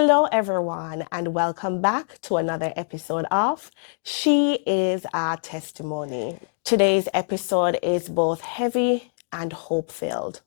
Hello, everyone, and welcome back to another episode of She is a Testimony. Today's episode is both heavy and hope-filled.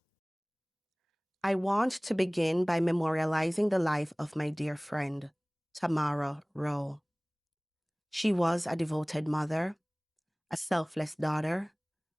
I want to begin by memorializing the life of my dear friend, Tamara Rowe. She was a devoted mother, a selfless daughter,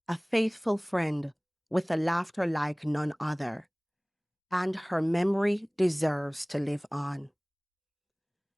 a faithful friend with a laughter like none other, and her memory deserves to live on.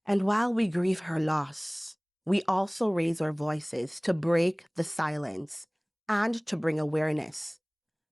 And while we grieve her loss, we also raise our voices to break the silence and to bring awareness,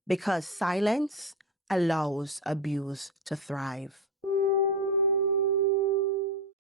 because silence allows abuse to thrive.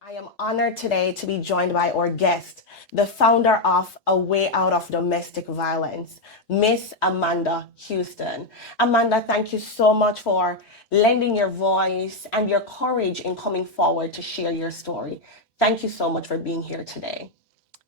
I am honored today to be joined by our guest, the founder of A Way Out of Domestic Violence, Miss Amanda Houston. Amanda, thank you so much for lending your voice and your courage in coming forward to share your story. Thank you so much for being here today.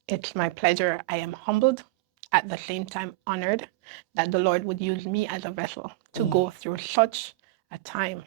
It's my pleasure. I am humbled, at the same time honored that the Lord would use me as a vessel to go through such a time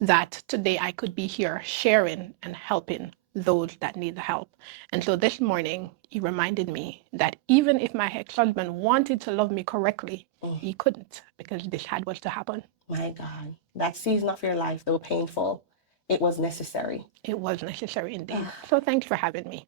that today I could be here sharing and helping those that need the help. And so this morning, he reminded me that even if my ex-husband wanted to love me correctly, he couldn't, because this was to happen. My God, that season of your life, though painful, it was necessary. It was necessary indeed. So thanks for having me.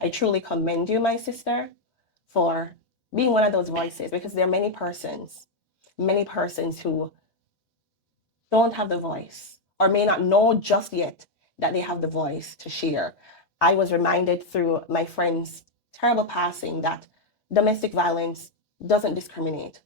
I truly commend you, my sister, for being one of those voices, because there are many persons who don't have the voice or may not know just yet that they have the voice to share. I was reminded through my friend's terrible passing that domestic violence doesn't discriminate.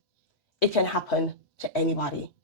It can happen to anybody.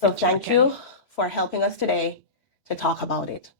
So thank you for helping us today to talk about it.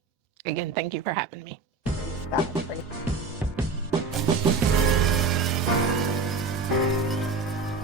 Again, thank you for having me.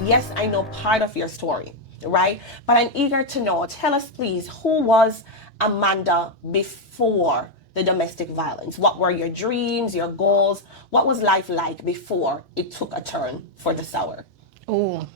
Yes, I know part of your story, right? But I'm eager to know, tell us please, who was Amanda before the domestic violence? What were your dreams, your goals? What was life like before it took a turn for the sour? Oh,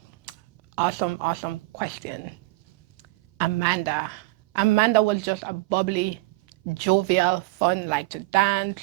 awesome question. Amanda. Amanda was just a bubbly, jovial, fun, like to dance.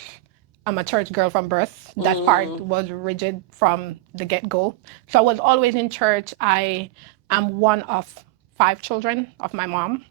I'm a church girl from birth. That part was rigid from the get-go. So I was always in church. I am one of 5 children of my mom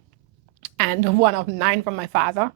and one of 9 from my father.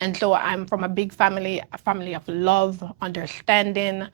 And so I'm from a big family, a family of love, understanding,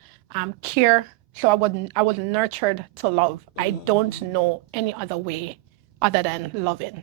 care. So I was nurtured to love. I don't know any other way other than loving.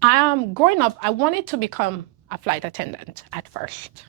Growing up, I wanted to become a flight attendant at first.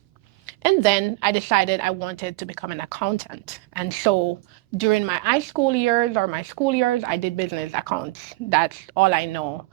And then I decided I wanted to become an accountant. And so during my high school years or my school years, I did business accounts. That's all I know.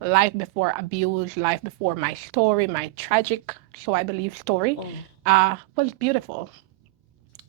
Life before abuse, life before my story, my tragic, so I believe, story, was beautiful.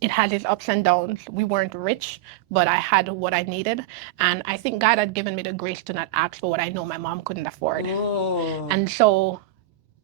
It had its ups and downs. We weren't rich, but I had what I needed. And I think God had given me the grace to not ask for what I know my mom couldn't afford. And so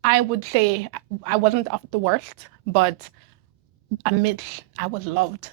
I would say I wasn't of the worst, but amidst, I was loved.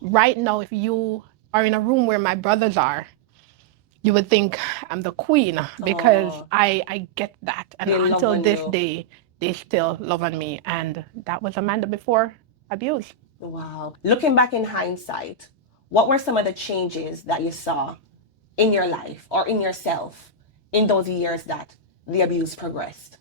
Right now, if you are in a room where my brothers are, you would think I'm the queen, because I get that. And until this day, they still love on me. And that was Amanda before abuse. Wow. Looking back in hindsight, what were some of the changes that you saw in your life or in yourself in those years that the abuse progressed?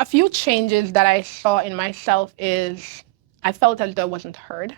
A few changes that I saw in myself is I felt as though I wasn't heard.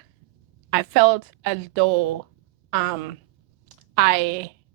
I felt as though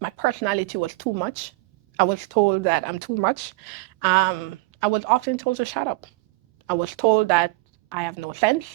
my personality was too much. I was told that I'm too much. I was often told to shut up. I was told that I have no sense.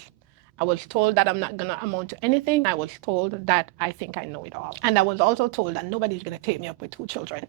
I was told that I'm not going to amount to anything. I was told that I think I know it all. And I was also told that nobody's going to take me up with 2 children.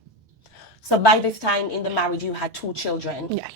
So by this time in the marriage, you had 2 children? Yes.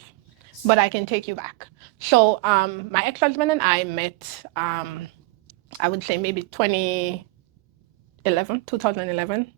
But I can take you back. So my ex-husband and I met, I would say maybe 2011,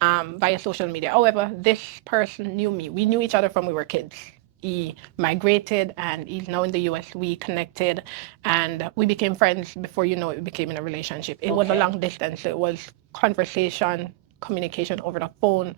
via social media. However, this person knew me. We knew each other from we were kids. He migrated and he's now in the US. We connected and we became friends. Before you know it, we became in a relationship. It was a long distance. So it was conversation, communication over the phone,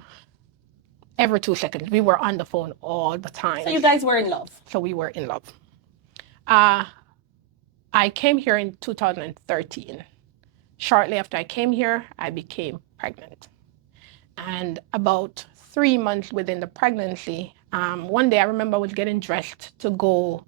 every 2 seconds. We were on the phone all the time. So you guys were in love? So we were in love. I came here in 2013. Shortly after I came here, I became pregnant. And about 3 months within the pregnancy, one day I remember I was getting dressed to go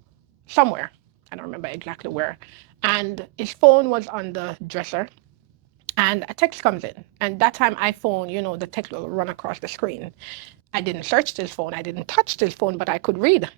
somewhere. I don't remember exactly where. And his phone was on the dresser, and a text comes in. And that time, iPhone, the text will run across the screen. I didn't search his phone, I didn't touch his phone, but I could read,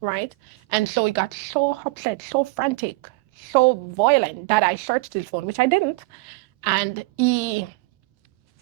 right? And so he got so upset, so frantic, so violent that I searched his phone, which I didn't. And he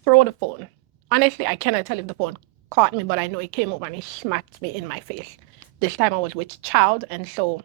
threw the phone. Honestly, I cannot tell if the phone caught me, but I know it came over and he smacked me in my face. This time I was with child, and so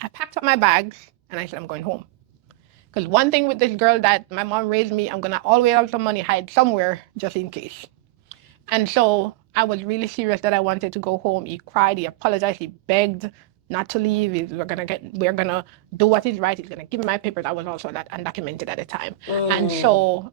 I packed up my bags and I said, I'm going home. Because one thing with this girl that my mom raised me, I'm gonna always have some money hide somewhere just in case. And so I was really serious that I wanted to go home. He cried, he apologized, he begged not to leave. We're gonna do what is right. He's gonna give me my papers. I was also that undocumented at the time. And so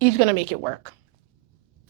he's gonna make it work.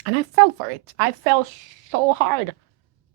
And I fell for it. I fell so hard.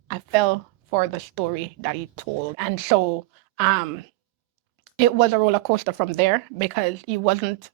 I fell for the story that he told. And so it was a roller coaster from there because he wasn't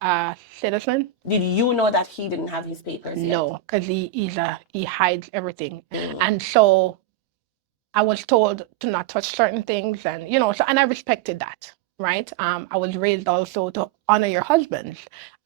a citizen. Did you know that he didn't have his papers yet? No, because he hides everything. And so I was told to not touch certain things, and and I respected that, right? I was raised also to honor your husband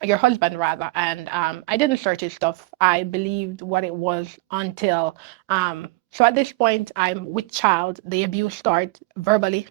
rather, and I didn't search his stuff. I believed what it was until so at this point I'm with child. The abuse started verbally,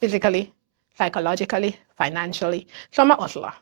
physically, psychologically, financially. So I'm a hustler.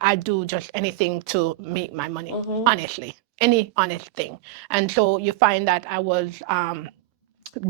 I do just anything to make my money, honestly, any honest thing. And so you find that I was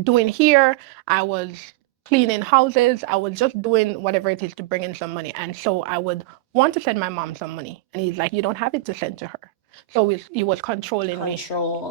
doing here, I was cleaning houses, I was just doing whatever it is to bring in some money. And so I would want to send my mom some money. And he's like, you don't have it to send to her. So he was controlling me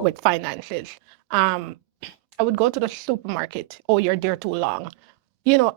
with finances. I would go to the supermarket. Oh, you're there too long.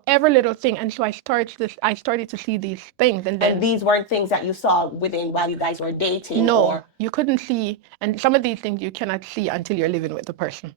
Every little thing. And so I started to see these things. And these weren't things that you saw while you guys were dating? No, you couldn't see. And some of these things you cannot see until you're living with the person.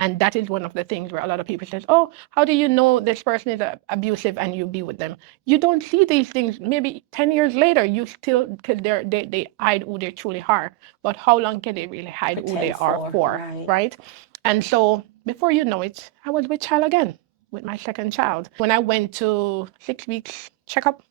And that is one of the things where a lot of people says, oh, how do you know this person is abusive and you be with them? You don't see these things. Maybe 10 years later, you still, because they hide who they truly are. But how long can they really hide who they are for, right? And so before you know it, I was with child again, with my second child. When I went to 6 weeks checkup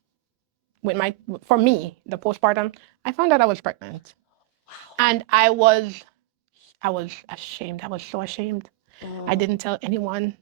for me, the postpartum, I found out I was pregnant. And I was ashamed. I was so ashamed. I didn't tell anyone.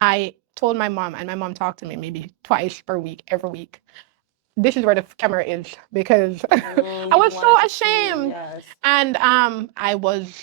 I told my mom, and my mom talked to me maybe twice per week, every week. This is where the camera is because I was so ashamed. And I was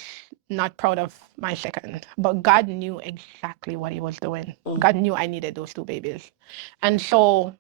not proud of my second, but God knew exactly what he was doing. God knew I needed those two babies. And so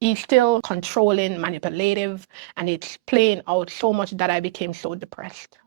he's still controlling, manipulative, and it's playing out so much that I became so depressed.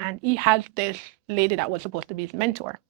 And he has this lady that was supposed to be his mentor,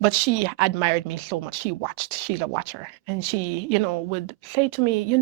but she admired me so much. She's a watcher. And she, would say to me,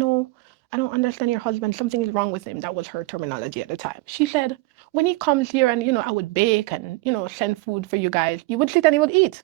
I don't understand your husband. Something is wrong with him. That was her terminology at the time. She said, when he comes here and, I would bake and, send food for you guys, he would sit and he would eat.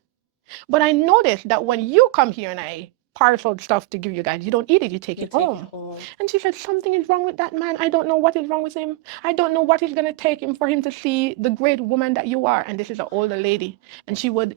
But I noticed that when you come here and I parceled stuff to give you guys, you don't eat it, you take it home. And she said, something is wrong with that man. I don't know what is wrong with him. I don't know what is going to take him for him to see the great woman that you are. And this is an older lady. And she would,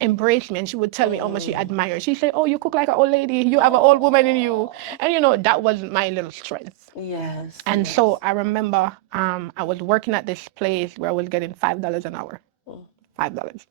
embrace me, and she would tell me how much she admired. She said, oh, you cook like an old lady. You have an old woman in you. And, that was my little strength. Yes. And so I remember I was working at this place where I was getting $5 an hour. $5.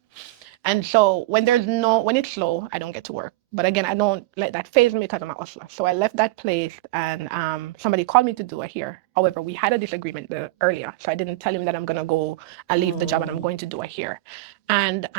And so when it's slow, I don't get to work. But again, I don't let that phase me because I'm a hustler. So I left that place, and somebody called me to do it here. However, we had a disagreement earlier. So I didn't tell him that I'm going to go and leave the job and I'm going to do it here. And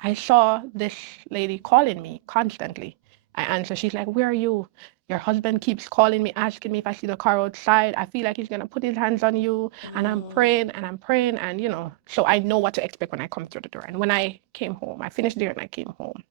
I saw this lady calling me constantly. I answer. She's like, where are you? Your husband keeps calling me, asking me if I see the car outside. I feel like he's going to put his hands on you. And I'm praying and I'm praying. And, so I know what to expect when I come through the door. And when I came home, I finished there and I came home.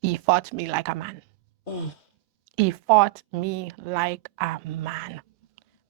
He fought me like a man. He fought me like a man.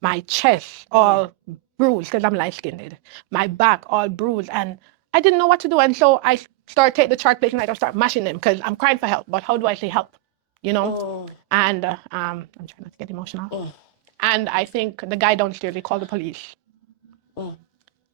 my chest all bruised because I'm light-skinned, my back all bruised, and I didn't know what to do. And so I started taking the chalk plates and I just start mashing them because I'm crying for help. But how do I say help? You know? And I'm trying not to get emotional. And I think the guy downstairs, he called the police.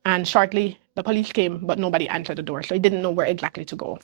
And shortly, the police came, but nobody answered the door. So he didn't know where exactly to go.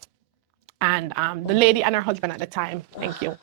And the lady and her husband at the time, thank you,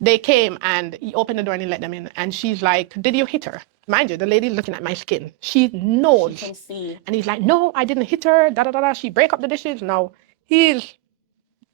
they came and he opened the door and he let them in. And she's like, did you hit her? Mind you, the lady's looking at my skin. She knows. She can see. And he's like, no, I didn't hit her. Da da da da. She break up the dishes. Now he's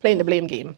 playing the blame game.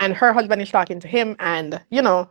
And her husband is talking to him. And, you know,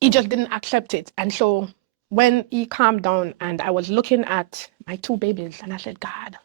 he just didn't accept it. And so when he calmed down and I was looking at my 2 babies and I said, God,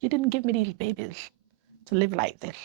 you didn't give me these babies to live like this.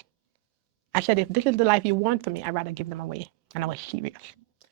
I said, if this is the life you want for me, I'd rather give them away. And I was serious.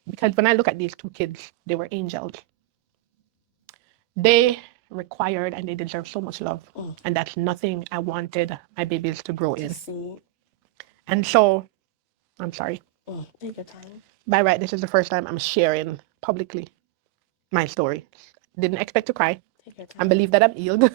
Because when I look at these 2 kids, they were angels. They required and they deserve so much love. And that's nothing I wanted my babies to grow in. See. And so, I'm sorry. Take your time. By right, this is the first time I'm sharing publicly my story. Didn't expect to cry. Take your time. And believe that I'm healed.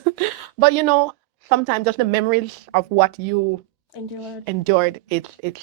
But you know, sometimes just the memories of what you endured, it's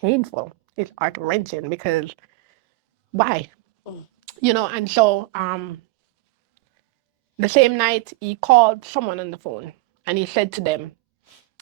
painful. It's heart-wrenching because why? You know, and so the same night he called someone on the phone and he said to them,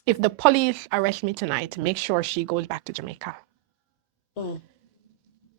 if the police arrest me tonight, make sure she goes back to Jamaica.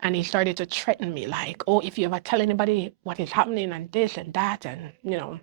And he started to threaten me like, oh, if you ever tell anybody what is happening and this and that, and you know.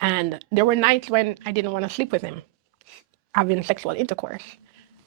And there were nights when I didn't want to sleep with him, having sexual intercourse,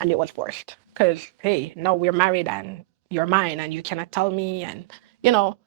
and it was forced because, hey, now we're married and you're mine and you cannot tell me, and you know,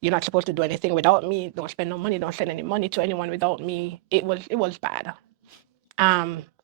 you're not supposed to do anything without me. Don't spend no money. Don't send any money to anyone without me. It was bad.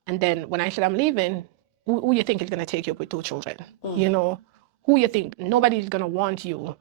And then when I said I'm leaving, who you think is gonna take you up with 2 children? You know, who you think? Nobody's gonna want you.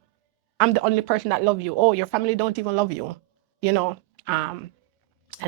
I'm the only person that love you. Oh, your family don't even love you. You know, and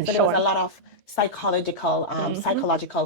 so there was a lot of psychological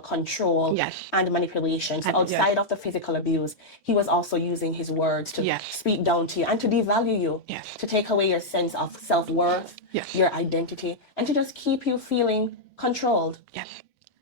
control and manipulation. So outside of the physical abuse, he was also using his words to speak down to you and to devalue you, to take away your sense of self-worth, your identity, and to just keep you feeling controlled. Yes.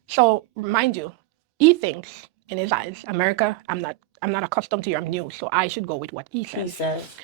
So mind you, he thinks in his eyes, America, I'm not accustomed to you, I'm new, so I should go with what he says.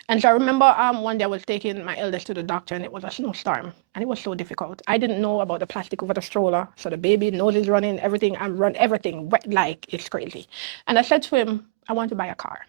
And so I remember one day I was taking my eldest to the doctor and it was a snowstorm and it was so difficult. I didn't know about the plastic over the stroller, so the baby nose is running, everything, I run everything wet like it's crazy. And I said to him, I want to buy a car.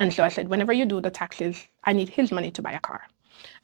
And so I said, whenever you do the taxes, I need his money to buy a car.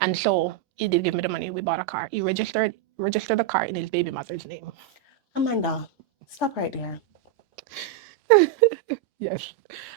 And so he did give me the money, we bought a car. He registered the car in his baby mother's name. Amanda, stop right there. Yes.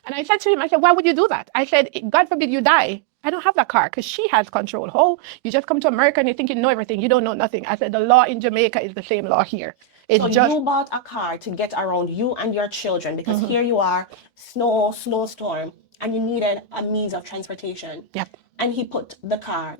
And I said to him, I said, why would you do that? I said, God forbid you die. I don't have that car because she has control. Oh, you just come to America and you think you know everything. You don't know nothing. I said, the law in Jamaica is the same law here. It's so just... you bought a car to get around you and your children because here you are, snowstorm, and you needed a means of transportation. Yep. And he put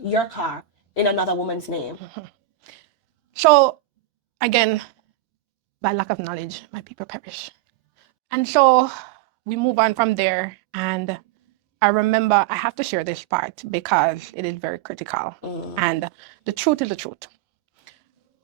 your car, in another woman's name. So, again, by lack of knowledge, my people perish. And so we move on from there. And I remember, I have to share this part because it is very critical. And the truth is the truth.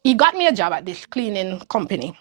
He got me a job at this cleaning company.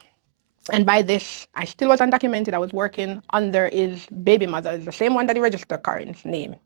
And by this, I still was undocumented. I was working under his baby mother, the same one that he registered the car in his name.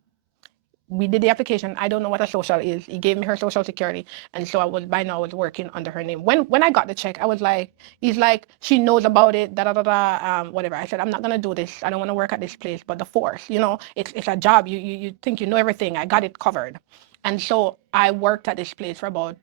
We did the application. I don't know what a social is. He gave me her social security. And so I was working under her name. When I got the check, I was like, he's like, she knows about it, whatever. I said, I'm not going to do this. I don't want to work at this place, but the force, you know, it's a job. You think you know everything. I got it covered. And so I worked at this place for about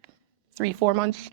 3-4 months.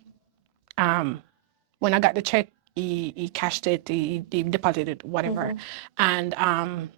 When I got the check, he cashed it, he deposited, whatever. And,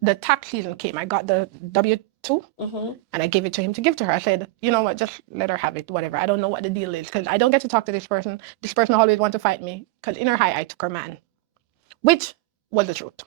the tax season came. I got the W-2 and I gave it to him to give to her. I said, you know what, just let her have it, whatever. I don't know what the deal is because I don't get to talk to this person. This person always wants to fight me because in her high, I took her man, which was the truth.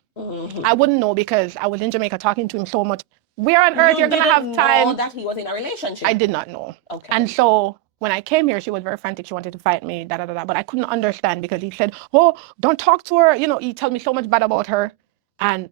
I wouldn't know because I was in Jamaica talking to him so much. Where on earth you're going to have time? Know that he was in a relationship? I did not know. Okay. And so when I came here, she was very frantic. She wanted to fight me, but I couldn't understand because he said, oh, don't talk to her. You know, he told me so much bad about her. And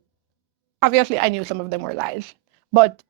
obviously, I knew some of them were lies. But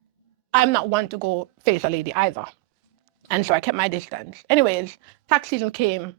I'm not one to go face a lady either. And so I kept my distance. Anyways, tax season came.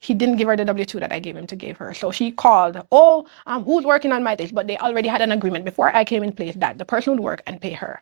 He didn't give her the W-2 that I gave him to give her. So she called, who's working on my this? But they already had an agreement before I came in place that the person would work and pay her,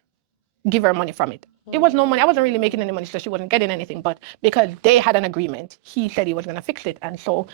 give her money from it. It was no money. I wasn't really making any money, so she wasn't getting anything. But because they had an agreement, he said he was going to fix it. And so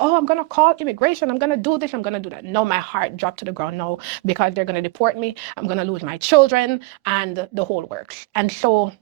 I'm going to call immigration. I'm going to do this. I'm going to do that. No, my heart dropped to the ground. No, because they're going to deport me. I'm going to lose my children and the whole works. And so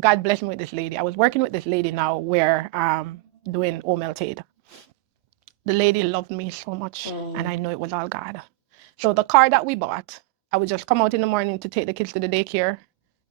God blessed me with this lady. I was working with this lady now where doing Omeltaid. The lady loved me so much, and I know it was all God. So the car that we bought, I would just come out in the morning to take the kids to the daycare,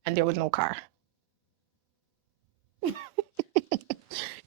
and there was no car.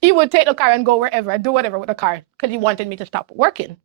He would take the car and go wherever, do whatever with the car, because he wanted me to stop working.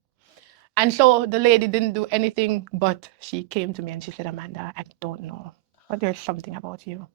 And so the lady didn't do anything, but she came to me and she said, Amanda, I don't know, but there's something about you.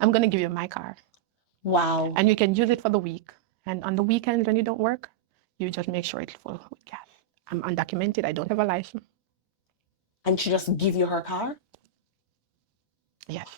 I'm going to give you my car. Wow. And you can use it for the week. And on the weekends when you don't work, you just make sure it's full with gas. I'm undocumented. I don't have a license. And she just give you her car? Yes.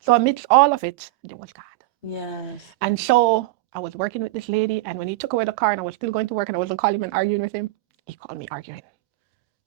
So amidst all of it, there was God. Yes. And so I was working with this lady, and when he took away the car and I was still going to work and I wasn't calling him and arguing with him, he called me arguing.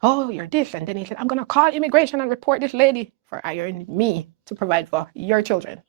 Oh, you're this. And then he said, I'm going to call immigration and report this lady for hiring me to provide for your children.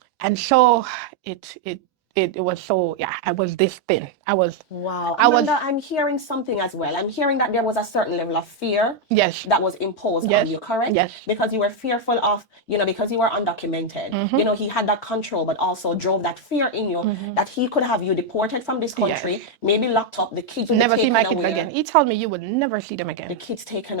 And so it was so, yeah, I was this thin. Wow. Amanda, I'm hearing something as well. I'm hearing that there was a certain level of fear that was imposed on you, correct? Yes. Because you were fearful of, because you were undocumented. He had that control, but also drove that fear in you that he could have you deported from this country, maybe locked up, the kids would never be see my taken kids away. again. He told me you would never see them again. The kids taken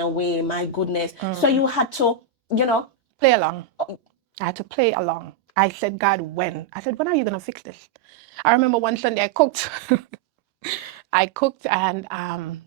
away, my goodness. So you had to, play along. I had to play along. I said, God, when? I said, when are you going to fix this? I remember one Sunday I cooked. I cooked and I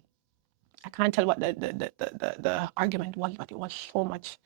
can't tell what the argument was, but it was so much.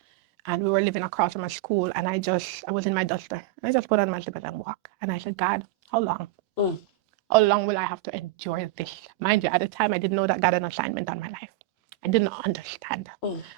And we were living across from a school, and I was in my duster. And I just put on my slippers and walk. And I said, God, how long? How long will I have to endure this? Mind you, at the time, I didn't know that God had an assignment on my life. I didn't understand.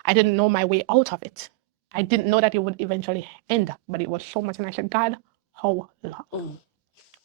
I didn't know my way out of it. I didn't know that it would eventually end, but it was so much. And I said, God, how long?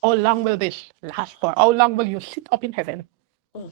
How long will this last for? How long will you sit up in heaven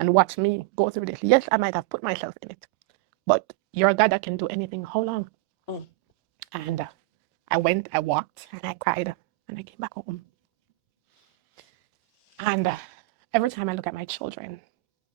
and watch me go through this? Yes, I might have put myself in it, but you're a God that can do anything. How long? And I went, I walked, and I cried, and I came back home. And every time I look at my children,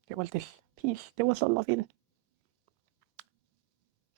there was this peace. They were so loving.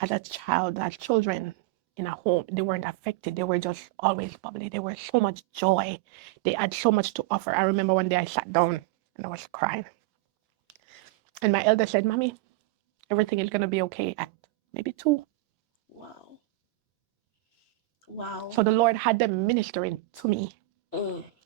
As a child, as children in a home, they weren't affected. They were just always bubbly. They were so much joy. They had so much to offer. I remember one day I sat down and I was crying. And my elder said, Mommy, everything is going to be okay at maybe 2. Wow. So the Lord had them ministering to me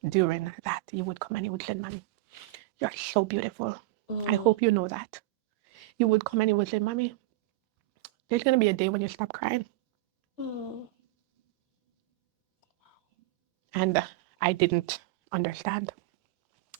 during that. He would come and he would say, Mommy, you're so beautiful. I hope you know that. He would come and he would say, Mommy, there's going to be a day when you stop crying. And I didn't understand.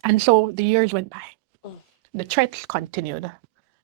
And so the years went by. The threats continued.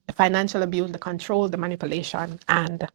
The financial abuse, the control, the manipulation. And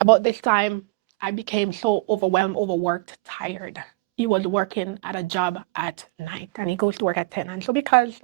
about this time, I became so overwhelmed, overworked, tired. He was working at a job at night and he goes to work at 10. And so because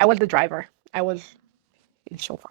I was the driver, I was his chauffeur.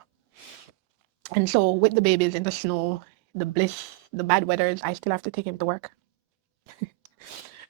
And so with the babies in the snow, the bliss, the bad weathers, I still have to take him to work.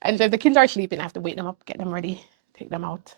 And so if the kids are sleeping, I have to wake them up, get them ready, take them out.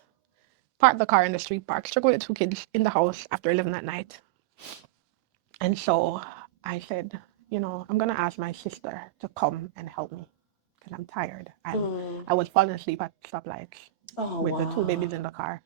Park the car in the street park, struggle with 2 kids in the house after 11 at night. And so I said, I'm going to ask my sister to come and help me because I'm tired. And I was falling asleep at stoplights with the 2 babies in the car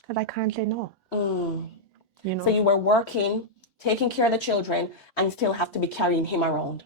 because I can't say no. So you were working, taking care of the children, and still have to be carrying him around.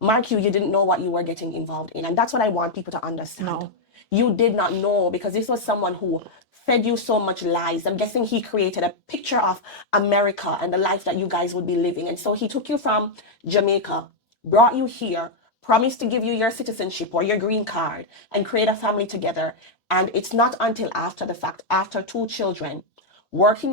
Mark you didn't know what you were getting involved in. And that's what I want people to understand. No. You did not know because this was someone who fed you so much lies. I'm guessing he created a picture of America and the life that you guys would be living. And so he took you from Jamaica, brought you here, promised to give you your citizenship or your green card and create a family together. And it's not until after the fact, after 2 children, working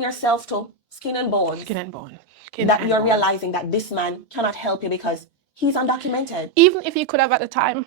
yourself to skin and bones, that you're realizing that this man cannot help you because He's undocumented. Even if he could have at the time,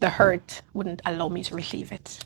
the hurt wouldn't allow me to receive it.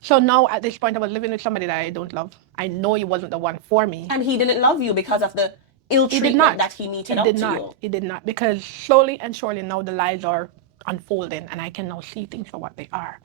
So now at this point, I was living with somebody that I don't love. I know he wasn't the one for me. And he didn't love you because of the ill treatment that he meted out to you. He did not. Because slowly and surely now the lies are unfolding and I can now see things for what they are.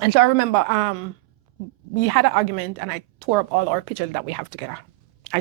And so I remember we had an argument and I tore up all our pictures that we have together. I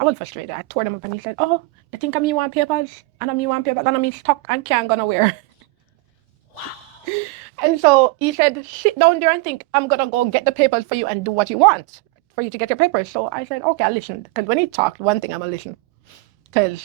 was frustrated. I tore them up and he said, oh, you think I'm want papers? And I'm want papers and I'm stuck and can't go nowhere. Wow. And so he said, sit down there and think, I'm going to go get the papers for you and do what you want for you to get your papers. So I said, okay, I'll listen. Because when he talked, one thing I'm going to listen. Because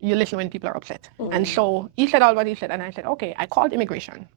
you listen when people are upset. And so he said all what he said. And I said, okay, I called immigration.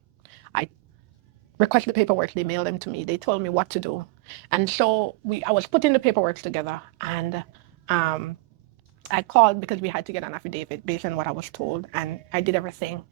I requested the paperwork. They mailed them to me. They told me what to do. And so I was putting the paperwork together. And I called because we had to get an affidavit based on what I was told. And I did everything.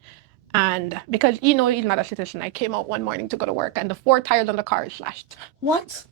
And because he's not a citizen, I came out one morning to go to work and the 4 tires on the car is slashed. What?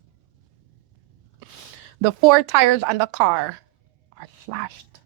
The 4 tires on the car are slashed.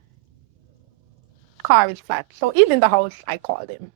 Car is flat. So he's in the house. I called him.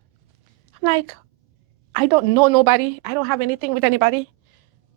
I'm like, I don't know nobody. I don't have anything with anybody.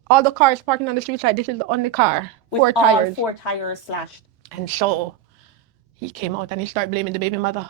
All the cars parking on the street side. This is the only car. With 4 tires. All 4 tires slashed. And so he came out and he started blaming the baby mother.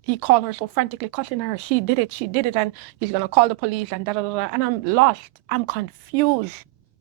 He called her so frantically, cussing her. She did it, and he's going to call the police and da-da-da-da. And I'm lost. I'm confused.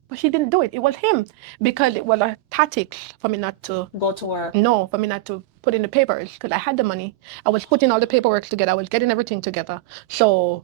But she didn't do it. It was him. Because it was a tactic for me not to... Go to work. No, for me not to put in the papers. Because I had the money. I was putting all the paperwork together. I was getting everything together. So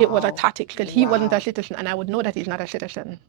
it was a tactic. Because he wasn't a citizen. And I would know that he's not a citizen.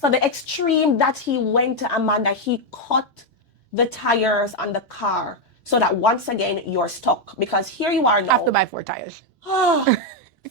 So the extreme that he went to, Amanda, he cut the tires on the car. So that once again, you're stuck. Because here you are now. I have to buy 4 tires.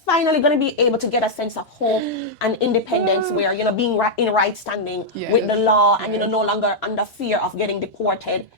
Finally going to be able to get a sense of hope and independence where, being in right standing with the law and, no longer under fear of getting deported.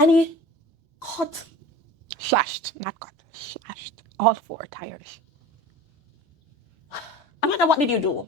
And he cut. Slashed. Not cut. Slashed. All 4 tires. Amanda, what did you do?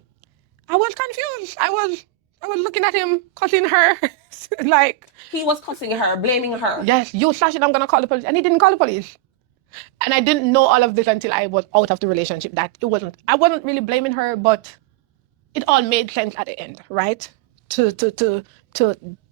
I was confused. I was looking at him, cussing her. Like... He was cussing her, blaming her. Yes, you slash it, I'm going to call the police. And he didn't call the police. And I didn't know all of this until I was out of the relationship. I wasn't really blaming her, but it all made sense at the end, right? To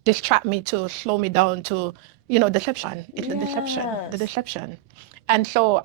distract me, to slow me down, to, deception. It's the deception. And so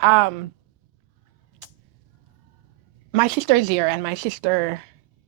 my sister is here, and my sister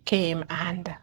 came and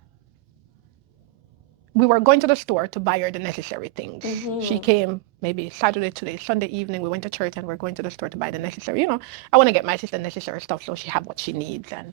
we were going to the store to buy her the necessary things. She came maybe Saturday, today, Sunday evening. We went to church and we're going to the store to buy the necessary. I want to get my sister necessary stuff so she have what she needs. And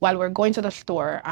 while we're going to the store,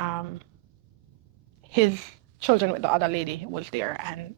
his children with the other lady was there. And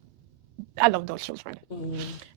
I love those children.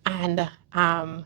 And I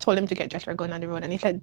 told him to get dressed. We're going on the road. And he said,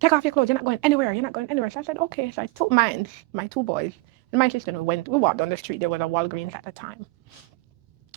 take off your clothes. You're not going anywhere. You're not going anywhere. So I said, okay. So I took my 2 boys. And my sister, we walked down the street. There was a Walgreens at the time.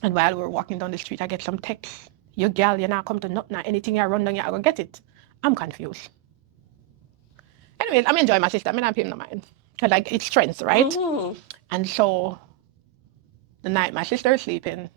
And while we were walking down the street, I get some text. Your girl, you're not come to nothing. Anything you run down, you're going to get it. I'm confused. Anyways, I'm enjoying my sister. I'm not paying no mind. Because it's strength, right? And so the night my sister is sleeping,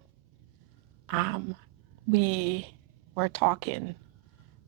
we were talking.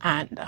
And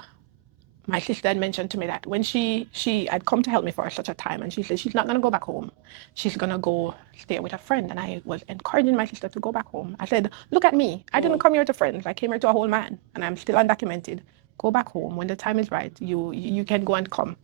my sister had mentioned to me that when she had come to help me for such a time, and she said she's not going to go back home. She's going to go stay with a friend. And I was encouraging my sister to go back home. I said, look at me. I didn't come here to friends. I came here to a whole man. And I'm still undocumented. Go back home. When the time is right, you can go and come,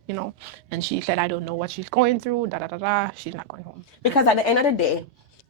And she said, I don't know what she's going through. She's not going home. Because at the end of the day,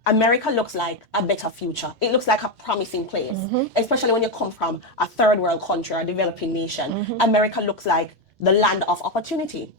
America looks like a better future. It looks like a promising place, especially when you come from a third world country or a developing nation. America looks like the land of opportunity.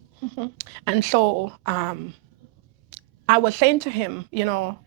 And so I was saying to him, no,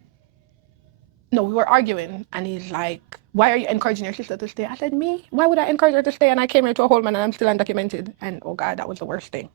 we were arguing, and he's like, why are you encouraging your sister to stay? I said, me? Why would I encourage her to stay? And I came here to a whole man and I'm still undocumented. And oh God, that was the worst thing.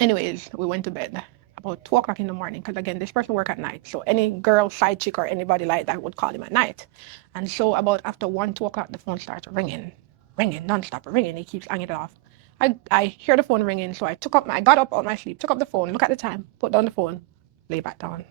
Anyways, we went to bed about 2 o'clock in the morning, because again, this person worked at night. So any girl, side chick, or anybody like that would call him at night. And so about after 1, 2 o'clock, the phone starts ringing, nonstop ringing. He keeps hanging it off. I hear the phone ringing, so I got up out of my sleep, took up the phone, look at the time, put down the phone, lay back down.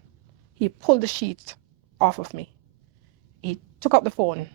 He pulled the sheet off of me. He took up the phone,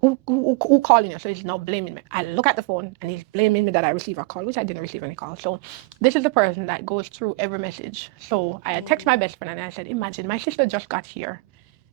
who calling you? So he's now blaming me. I look at the phone and he's blaming me that I received a call, which I didn't receive any call. So this is the person that goes through every message. So I text my best friend and I said, imagine my sister just got here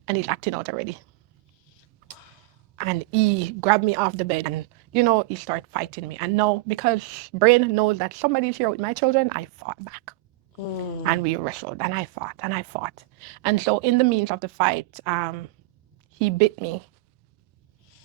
and he's acting out already. And he grabbed me off the bed and, he started fighting me. And now, because brain knows that somebody's here with my children, I fought back. And we wrestled and I fought and I fought. And so in the means of the fight, he bit me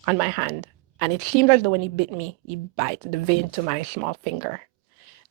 on my hand. And it seemed as though when he bit me, he bit the vein to my small finger.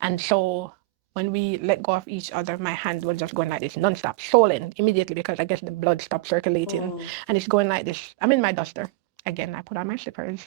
And so when we let go of each other, my hand was just going like this, nonstop, swollen immediately because I guess the blood stopped circulating. And it's going like this. I'm in my duster. Again, I put on my slippers.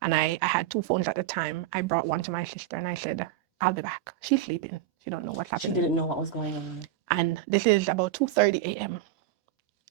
And I had 2 phones at the time. I brought one to my sister and I said, I'll be back. She's sleeping. She don't know what's happening. She didn't know what was going on. And this is about 2:30 a.m.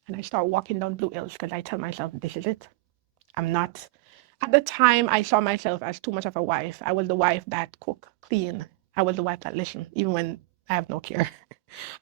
And I start walking down Blue Hills because I tell myself, this is it. I'm not. At the time, I saw myself as too much of a wife. I was the wife that cook, clean. I was the wife that listen, even when I have no care.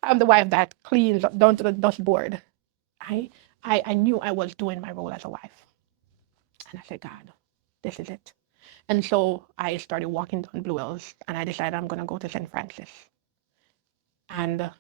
I'm the wife that cleans down to the dustboard. I knew I was doing my role as a wife. And I said, God, this is it. And so I started walking down Blue Hills and I decided I'm going to go to St. Francis. And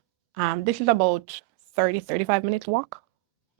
this is about 35 minutes walk,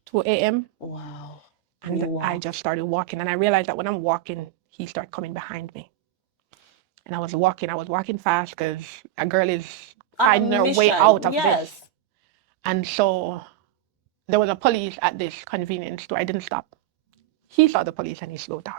2 a.m. Wow. And I just started walking and I realized that when I'm walking, he started coming behind me. And I was walking fast because a girl is finding her way out of this. And so there was a police at this convenience store. I didn't stop. He saw the police and he slowed down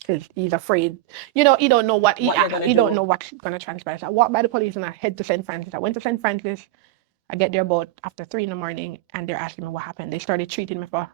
because he's afraid. He don't know what he don't know what's gonna transpire. So I walked by the police and I head to St. Francis. I went to St. Francis. I get there about after 3 a.m. and they're asking me what happened. They started treating me for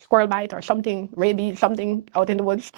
squirrel bite or something, rabies, something out in the woods.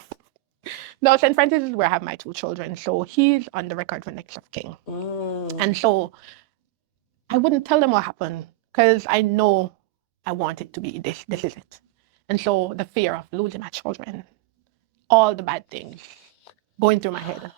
No, St. Francis is where I have my 2 children. So he's on the record for next of kin. And so I wouldn't tell them what happened because I know I want it to be this. This is it. And so the fear of losing my children, all the bad things going through my head.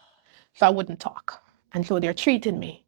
So I wouldn't talk. And so they're treating me.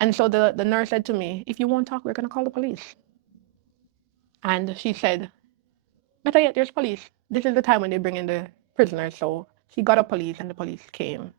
And so the nurse said to me, if you won't talk, we're going to call the police. And she said, better yet, there's police. This is the time when they bring in the prisoners. So she got a police and the police came.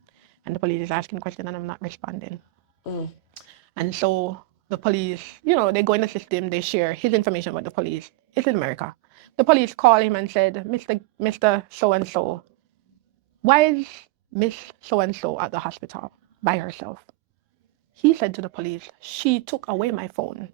And the police is asking questions and I'm not responding. And so the police, they go in the system, they share his information with the police. It's in America. The police called him and said, Mr. So-and-so, why is Miss So-and-so at the hospital by herself? He said to the police, she took away my phone,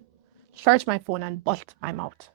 searched my phone and bust my mouth.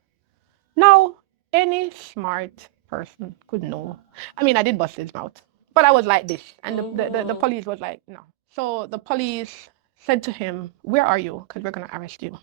Now, any smart person could know. I mean, I did bust his mouth, but I was like this. And the police was like, no. So the police said to him, where are you? Because we're going to arrest you.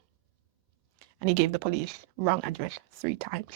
And he gave the police wrong address 3 times.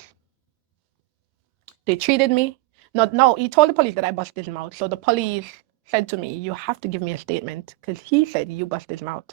They treated me. No, he told the police that I busted his mouth. So the police said to me, you have to give me a statement because he said you busted his mouth.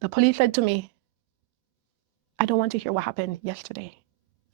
The police said to me, I don't want to hear what happened yesterday.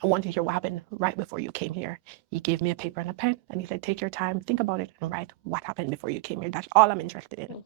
I want to hear what happened right before you came here. He gave me a paper and a pen and he said, take your time, think about it and write what happened before you came here. That's all I'm interested in.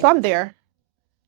So I'm there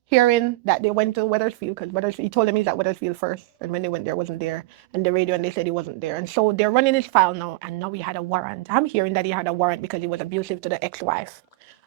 hearing that they went to Wethersfield because he told them he's at Wethersfield first. And when they went there, wasn't there. And the radio and they said he wasn't there. And so they're running his file now. And now he had a warrant. I'm hearing that he had a warrant because he was abusive to the ex-wife.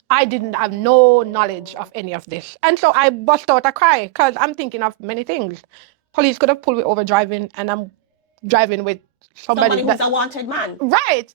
I didn't have no knowledge of any of this. And so I bust out a cry because I'm thinking of many things. Police could have pulled me over driving and I'm driving with somebody who's a wanted man. Right.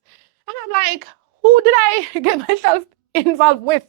And I'm like, who did I get myself involved with?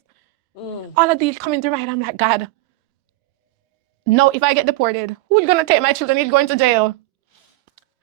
All of these coming through my head. I'm like, God, no, if I get deported, who's going to take my children? He's going to jail.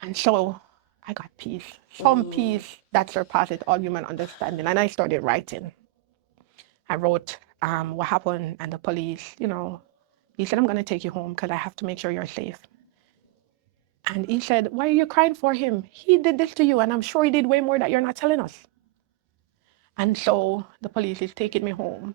And so I got peace. Some peace that surpasses all human understanding. And I started writing. I wrote what happened and the police, he said, I'm going to take you home because I have to make sure you're safe. And he said, why are you crying for him? He did this to you and I'm sure he did way more that you're not telling us. And so the police is taking me home.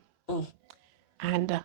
And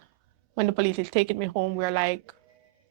when the police is taking me home, we're like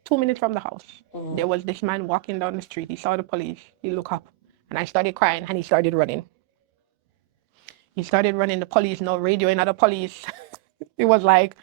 2 minutes from the house. There was this man walking down the street. He saw the police. He looked up and I started crying and he started running. He started running. The police, no radio, another police. It was like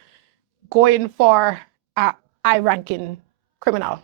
going for a high-ranking criminal.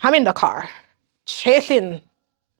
I'm in the car, chasing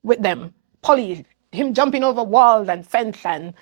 with them. Police, him jumping over walls and fence, and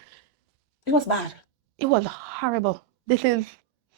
It was bad. it was horrible. This is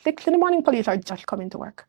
6 in the morning. Police are just coming to work.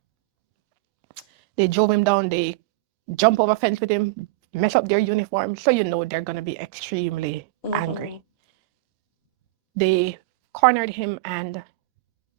They drove him down. They jump over fence with him, mess up their uniform. So you know they're gonna be extremely angry. They cornered him and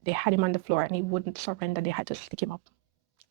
they had him on the floor, and he wouldn't surrender. They had to stick him up.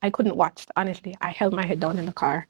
I couldn't watch, honestly. I held my head down in the car.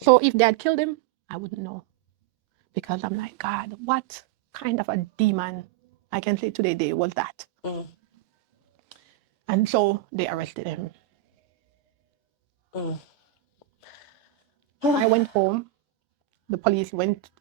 So if they had killed him, I wouldn't know. Because I'm like, God, what kind of a demon, I can say today, day was that? And so they arrested him. I went home. The police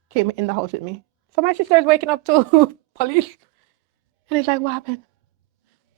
came in the house with me. So my sister is waking up to police. And it's like, what happened?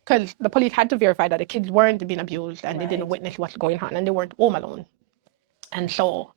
Because the police had to verify that the kids weren't being abused and they didn't witness what's going on and they weren't home alone. And so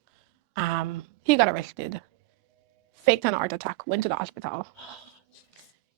he got arrested, faked an heart attack, went to the hospital.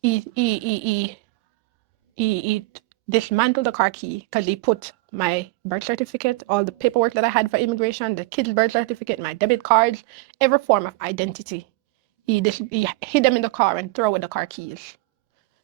He dismantled the car key because he put my birth certificate, all the paperwork that I had for immigration, the kids' birth certificate, my debit cards, every form of identity. He hid them in the car and threw away the car keys.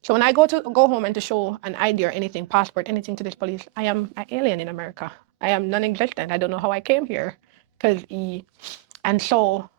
So when I go home and to show an ID or anything, passport, anything to this police, I am an alien in America. I am non-existent. I don't know how I came here. And so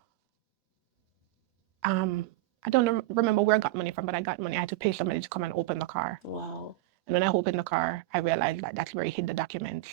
I don't remember where I got money from, but I got money. I had to pay somebody to come and open the car. Wow. And when I opened the car, I realized that that's where he hid the documents.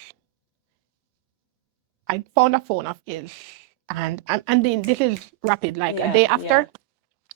I found a phone of his, and then this is rapid, like a day after. Yeah.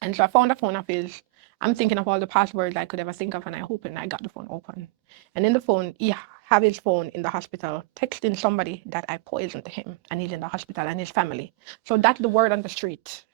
And so I found a phone of his. I'm thinking of all the passwords I could ever think of, and I got the phone open. And in the phone, he have his phone in the hospital, texting somebody that I poisoned him, and he's in the hospital, and his family. So that's the word on the street.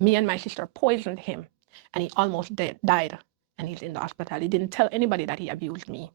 Me and my sister poisoned him, and he almost died, and he's in the hospital. He didn't tell anybody that he abused me.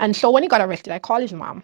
And so when he got arrested, I called his mom,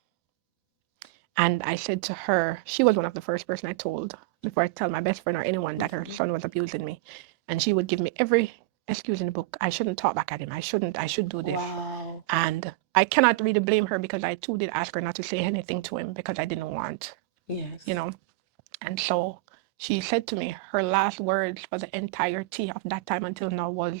and I said to her, she was one of the first person I told before I tell my best friend or anyone that her son was abusing me. And she would give me every excuse in the book. I shouldn't talk back at him. I should do this. Wow. And I cannot really blame her because I too did ask her not to say anything to him because I didn't want, And so she said to me, her last words for the entirety of that time until now was,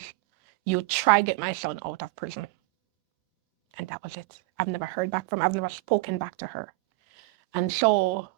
you try get my son out of prison. And that was it. I've never heard back from her. I've never spoken back to her. And so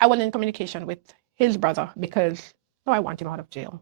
I was in communication with his brother because I want him out of jail.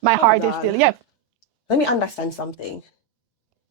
My heart is still, Let me understand something.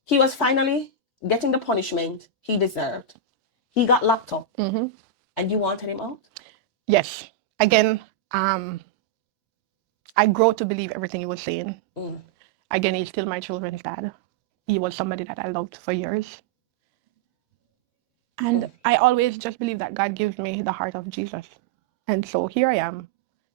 He was finally getting the punishment he deserved. He got locked up. And you wanted him out? Yes. Again, I grow to believe everything he was saying. Again, he's still my children's dad. He was somebody that I loved for years. And I always just believe that God gives me the heart of Jesus. And so here I am,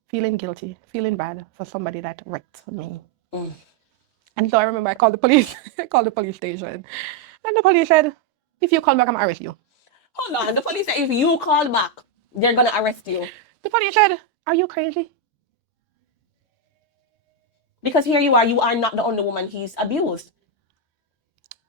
feeling guilty, feeling bad for somebody that wrecked me. And so I remember I called the police. I called the police station. And the police said, if you call back, I'm going to arrest you. Hold on. The police said, if you call back, they're going to arrest you. The police said, are you crazy? Because here you are not the only woman he's abused.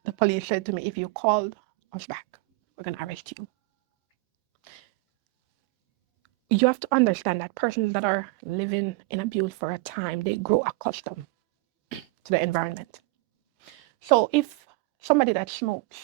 The police said to me, if you called us back, we're going to arrest you. You have to understand that persons that are living in abuse for a time, they grow accustomed to the environment. So if somebody that smokes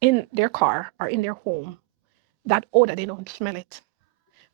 in their car or in their home, that odor, they don't smell it.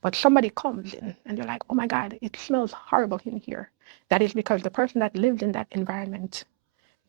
But somebody comes in and they're like, oh my God, it smells horrible in here. That is because the person that lived in that environment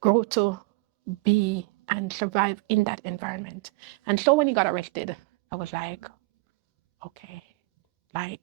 grew to be and survive in that environment. And so when he got arrested, I was like, okay, like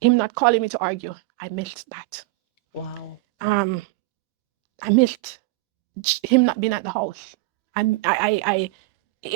him not calling me to argue, I missed that. Wow. I missed him not being at the house. It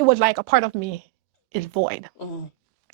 was like a part of me is void.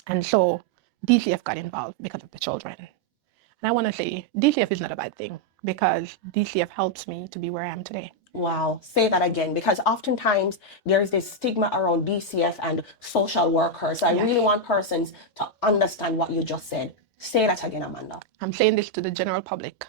And so DCF got involved because of the children. And I want to say DCF is not a bad thing because DCF helps me to be where I am today. Wow. Say that again, because oftentimes there is this stigma around DCF and social workers. So I really want persons to understand what you just said. Say that again, Amanda. I'm saying this to the general public,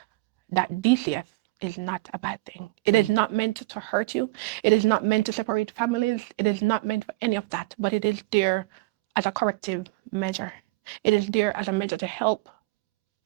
that DCF is not a bad thing. It is not meant to hurt you. It is not meant to separate families. It is not meant for any of that, but it is there as a corrective measure. It is there as a measure to help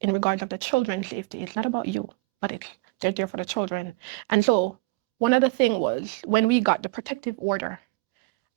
in regards of the children's safety. It's not about you, but they're there for the children. And so one other thing was when we got the protective order,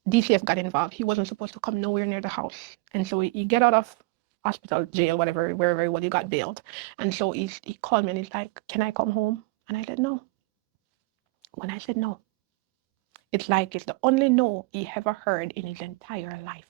DCF got involved. He wasn't supposed to come nowhere near the house. And so he get out of hospital, jail, whatever, wherever he was, he got bailed. And so he called me and he's like, can I come home? And I said, no. When I said no, it's like it's the only no he ever heard in his entire life.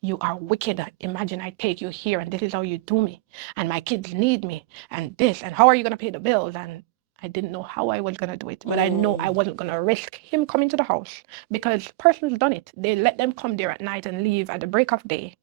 You are wicked. Imagine I take you here and this is how you do me. And my kids need me and this. And how are you going to pay the bills? And I didn't know how I was going to do it. But I know I wasn't going to risk him coming to the house because persons done it. They let them come there at night and leave at the break of day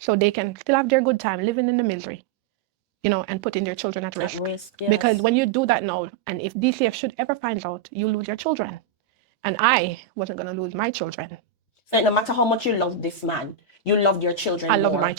so they can still have their good time living in the misery, and putting their children at risk. Yes. Because when you do that now, and if DCF should ever find out, you lose your children. And I wasn't going to lose my children. So no matter how much you love this man, you loved your children more. I loved my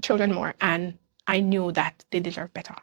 children more, and I knew that they deserve better.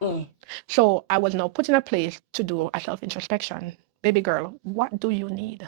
So I was now put in a place to do a self-introspection. Baby girl, what do you need?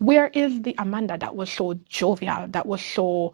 Where is the Amanda that was so jovial, that was so,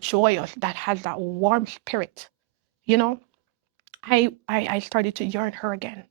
joyous, that has that warm spirit? I started to yearn her again.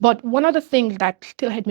But one of the things that still had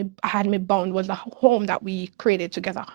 me bound was the home that we created together.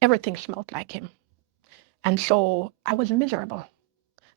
Everything smelled like him. And so I was miserable.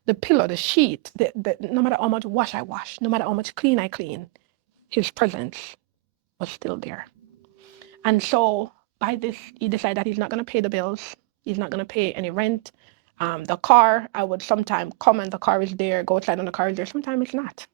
The pillow, the sheet, no matter how much wash I wash, no matter how much clean I clean, his presence was still there. And so by this, he decided that he's not going to pay the bills. He's not going to pay any rent. The car, I would sometimes come and the car is there, go outside and the car is there. Sometimes it's not.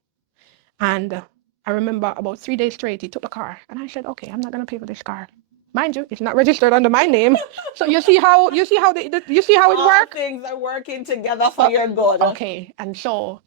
And I remember about 3 days straight, he took the car. And I said, okay, I'm not going to pay for this car. Mind you, it's not registered under my name. So you see how it works? Things are working together for your good. Okay, and so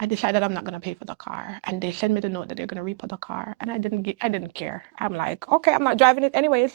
I decided I'm not gonna pay for the car, and they sent me the note that they're gonna repo the car, and I didn't care. I'm like, okay, I'm not driving it anyways,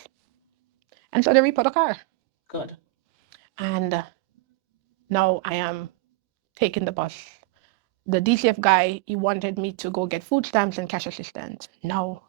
and so they repo the car. Good. And now I am taking the bus. The DCF guy, he wanted me to go get food stamps and cash assistance. No,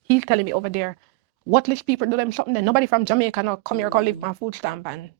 he's telling me over there, what list people do them something, then nobody from Jamaica now come here come leave my food stamp and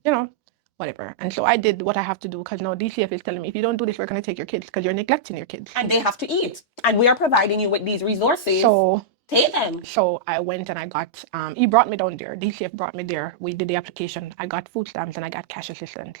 whatever. And so I did what I have to do, because now DCF is telling me, if you don't do this, we're going to take your kids, because you're neglecting your kids. And they have to eat. And we are providing you with these resources. So take them. So I went and I got, he brought me down there. DCF brought me there. We did the application. I got food stamps and I got cash assistance.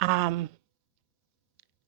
And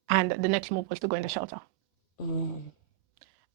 the next move was to go in the shelter.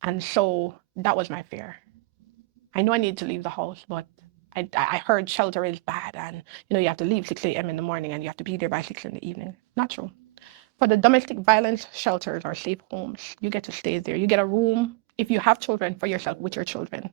And so that was my fear. I know I needed to leave the house, but I heard shelter is bad, and you have to leave 6 a.m. in the morning and you have to be there by 6 in the evening. Not true. For the domestic violence shelters or safe homes, you get to stay there. You get a room if you have children for yourself with your children.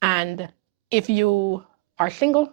And if you are single,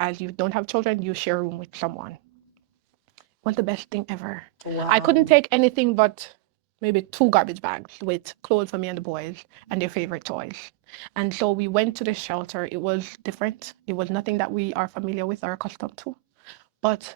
as you don't have children, you share a room with someone. It was the best thing ever. Wow. I couldn't take anything but maybe 2 garbage bags with clothes for me and the boys and their favorite toys. And so we went to the shelter. It was different. It was nothing that we are familiar with or accustomed to. But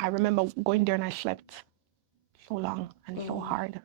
I remember going there and I slept so long and so hard.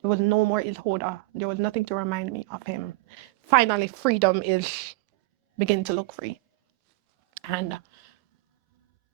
There was no more Ishoda. There was nothing to remind me of him. Finally, freedom is beginning to look free. And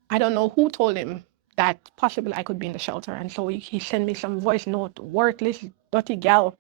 I don't know who told him that possibly I could be in the shelter. And so he sent me some voice note, worthless, dirty gal,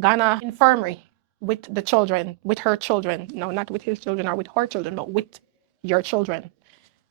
Ghana infirmary with the children, with her children. No, not with his children or with her children, but with your children.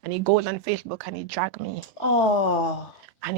And he goes on Facebook and he dragged me. Oh. And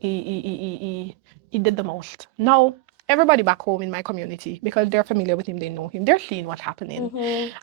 he did the most. Now, everybody back home in my community, because they're familiar with him, they know him, they're seeing what's happening.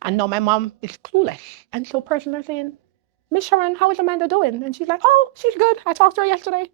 And now my mom is clueless. And so persons are saying, Miss Sharon, how is Amanda doing? And she's like, oh, she's good. I talked to her yesterday.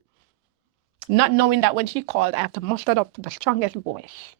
Not knowing that when she called, I have to muster up the strongest voice,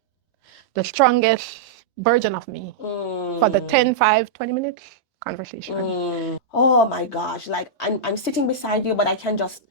the strongest version of me for the 10, 5, 20 minutes conversation. Oh my gosh. Like I'm sitting beside you, but I can just,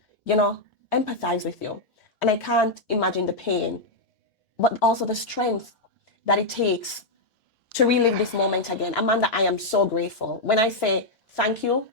empathize with you. And I can't imagine the pain, but also the strength that it takes to relive this moment again. Amanda, I am so grateful. When I say thank you,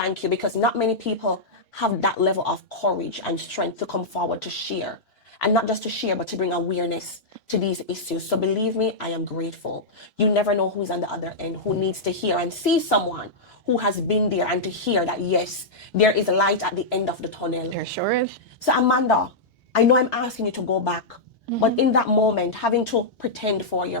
because not many people have that level of courage and strength to come forward to share. and not just to share, but to bring awareness to these issues. So believe me, I am grateful. You never know who's on the other end, who needs to hear and see someone who has been there, and to hear that, yes, there is light at the end of the tunnel. There sure is. So Amanda, I know I'm asking you to go back, but in that moment, having to pretend for your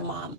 mom,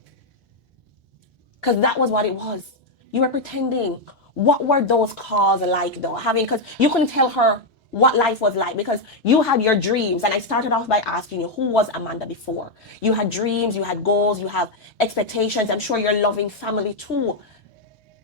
because that was what it was. You were pretending. What were those calls like though? Because you couldn't tell her what life was like, because you had your dreams. And I started off by asking you, who was Amanda before? You had dreams, you had goals, you have expectations. I'm sure your loving family too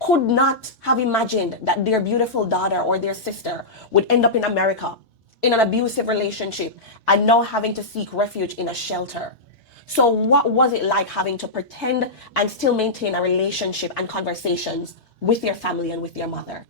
could not have imagined that their beautiful daughter or their sister would end up in America in an abusive relationship and now having to seek refuge in a shelter. So what was it like having to pretend and still maintain a relationship and conversations with your family and with your mother?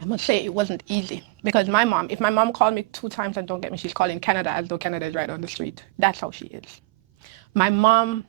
I must say it wasn't easy, because my mom, if my mom called me 2 times, and don't get me, she's calling Canada as though Canada is right on the street. That's how she is. My mom,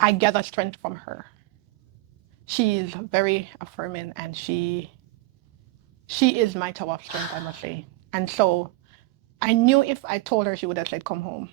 I gather strength from her. She's very affirming, and she is my tower of strength, I must say. And so I knew if I told her, she would have said, come home.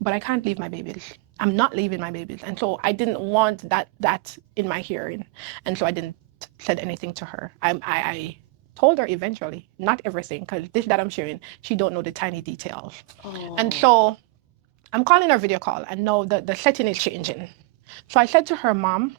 But I can't leave my babies. I'm not leaving my babies. And so I didn't want that in my hearing. And so I didn't said anything to her. I told her eventually, not everything, because this that I'm sharing, she don't know the tiny details. Oh. And so I'm calling her video call, and no, the setting is changing. So I said to her, Mom,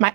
my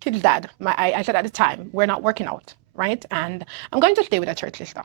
kid's dad, I said at the time, we're not working out, right? And I'm going to stay with a church sister.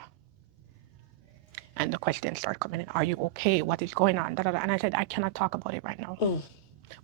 And the questions start coming in. Are you okay? What is going on? Da, da, da. And I said, I cannot talk about it right now,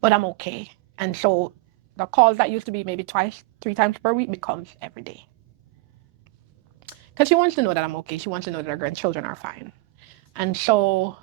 but I'm okay. And so the calls that used to be maybe 3 times per week becomes every day. Because she wants to know that I'm okay. She wants to know that her grandchildren are fine. And so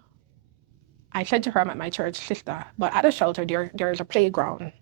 I said to her, I'm at my church sister, but at the shelter, there's a playground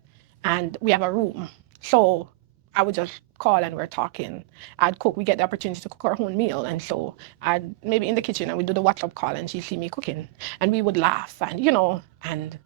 and we have a room. So I would just call and we're talking. I'd cook. We get the opportunity to cook our own meal. And so I'd maybe in the kitchen and we'd do the WhatsApp call and she'd see me cooking. And we would laugh and, and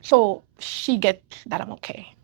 so she gets that I'm okay.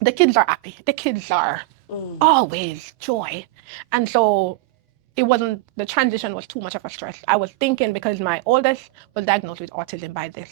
The kids are happy. The kids are always joy. And so the transition was too much of a stress. I was thinking, because my oldest was diagnosed with autism by this.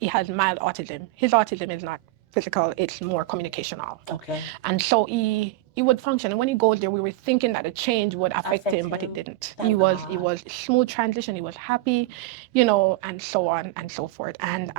He has mild autism. His autism is not physical, it's more communicational. Okay. And so he would function. And when he goes there, we were thinking that the change would affect him, but it didn't. It was smooth transition. He was happy, and so on and so forth. And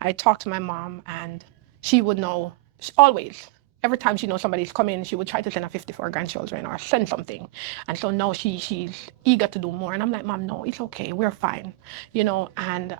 I talked to my mom, and she would know, always, every time she knows somebody's coming, she would try to send a 50 for her grandchildren or send something. And so now she's eager to do more. And I'm like, Mom, no, it's okay. We're fine. And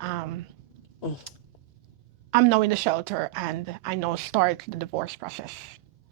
I'm now in the shelter, and I now start the divorce process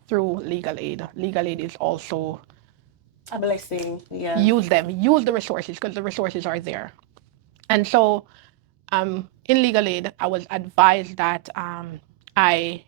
through legal aid. Legal aid is also a blessing. Yeah. Use the resources, because the resources are there. And so in legal aid, I was advised that I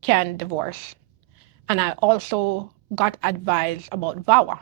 can divorce. And I also got advice about VAWA,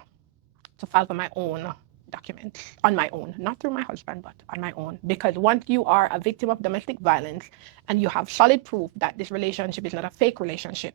to file for my own documents on my own, not through my husband, but on my own. Because once you are a victim of domestic violence and you have solid proof that this relationship is not a fake relationship,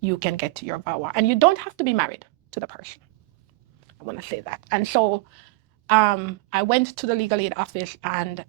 you can get your VAWA. And you don't have to be married to the person. I want to say that. And so I went to the legal aid office, and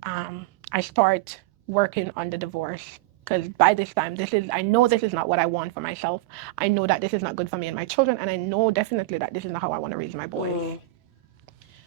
I start working on the divorce. Because by this time, I know this is not what I want for myself. I know that this is not good for me and my children. And I know definitely that this is not how I want to raise my boys.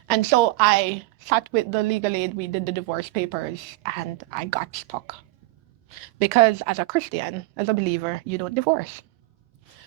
And so I sat with the legal aid. We did the divorce papers, and I got stuck. Because as a Christian, as a believer, you don't divorce.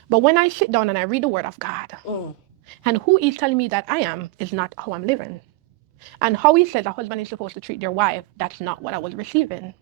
But when I sit down and I read the word of God, and who He's telling me that I am is not how I'm living. And how He says a husband is supposed to treat their wife, that's not what I was receiving.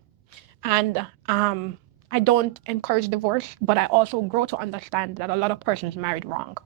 And I don't encourage divorce, but I also grow to understand that a lot of persons married wrong.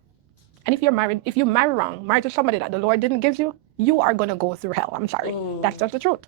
And if you marry wrong, married to somebody that the Lord didn't give you, you are going to go through hell. I'm sorry. That's just the truth.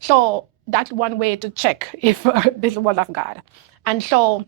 So that's one way to check if this was of God. And so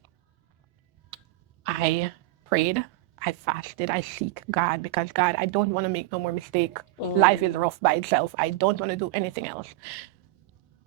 I prayed, I fasted, I seek God, because God, I don't want to make no more mistake. Life is rough by itself. I don't want to do anything else.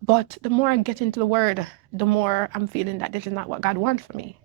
But the more I get into the word, the more I'm feeling that this is not what God wants for me.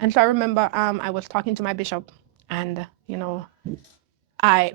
And so I remember I was talking to my bishop, and,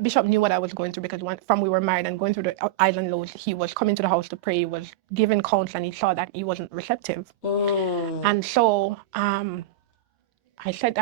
Bishop knew what I was going through because from we were married and going through the island lows, he was coming to the house to pray, he was giving counts, and he saw that he wasn't receptive. And so I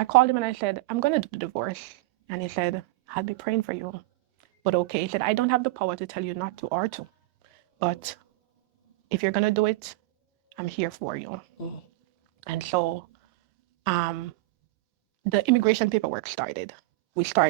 called him and I said, I'm going to do the divorce. And he said, I'll be praying for you. But okay, he said, I don't have the power to tell you not to or to. But if you're going to do it, I'm here for you. And so the immigration paperwork started.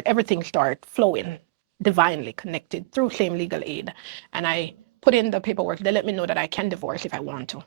Everything started flowing, divinely connected through same legal aid. And I put in the paperwork. They let me know that I can divorce if I want to.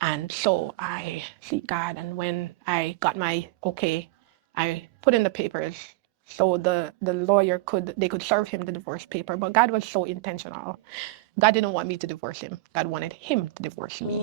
And so I seek God. And when I got my okay, I put in the papers so the lawyer could serve him the divorce paper. But God was so intentional. God didn't want me to divorce him. God wanted him to divorce me.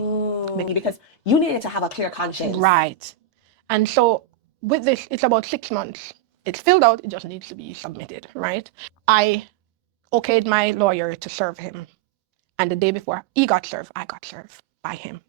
Because you needed to have a clear conscience. Right. And so with this, it's about 6 months. It's filled out, it just needs to be submitted, right? I okayed my lawyer to serve him. And the day before he got served, I got served by him.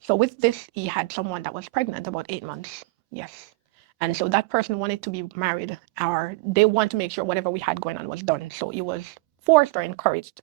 So with this, he had someone that was pregnant about 8 months. Yes. And so that person wanted to be married, or they want to make sure whatever we had going on was done. So he was forced or encouraged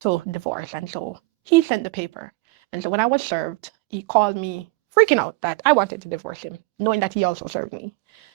to divorce. And so he sent the paper. And so when I was served, he called me freaking out that I wanted to divorce him, knowing that he also served me.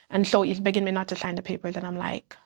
And so he's begging me not to sign the papers. And I'm like,